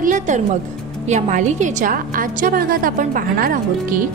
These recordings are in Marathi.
ठरलं तर मग या मालिकेच्या आजच्या भागात आपण पाहणार आहोत की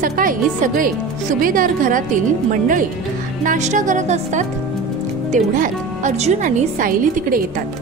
सकाळी सगळे सुभेदार घरातील मंडळी नाश्ता करत असतात। तेवढ्यात अर्जुन आणि सायली तिकडे येतात।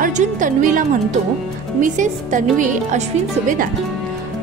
अर्जुन तन्वीला म्हणतो, मिसेस तन्वी अश्विन सुभेदार,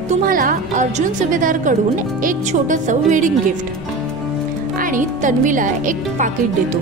तुम्हाला अर्जुन सुभेदार कडून एक छोटंसं वेडिंग गिफ्ट, आणि तन्वीला एक पाकिट देतो।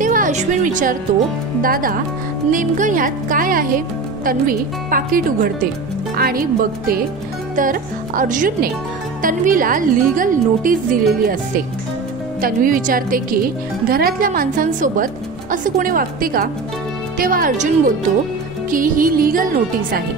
तेव्हा अश्विन विचारतो, दादा नेमकं ह्यात काय आहे? तन्वी पाकिट उघडते आणि बघते तर अर्जुनने तन्वीला लीगल नोटीस दिलेली असते। तन्वी विचारते की घरातल्या माणसांसोबत असं कोणी वागते का? तेव्हा अर्जुन बोलतो की ही लीगल नोटीस आहे,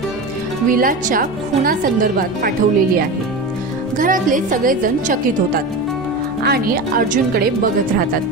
विलासच्या खुनासंदर्भात पाठवलेली आहे। घरातले सगळेजण चकित होतात आणि अर्जुनकडे बघत राहतात।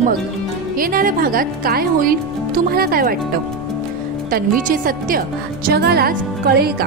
मग येणाऱ्या भागात काय होईल, तुम्हाला काय वाटतं? तन्वीचे सत्य जगाला कळेल का?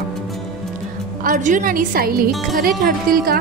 अर्जुन आणि सायली खरे ठरतील का?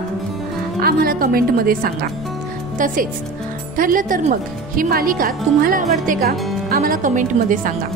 आम्हाला कमेंटमध्ये सांगा। तसेच ठरलं तर मग ही मालिका तुम्हाला आवडते का? आम्हाला कमेंटमध्ये सांगा।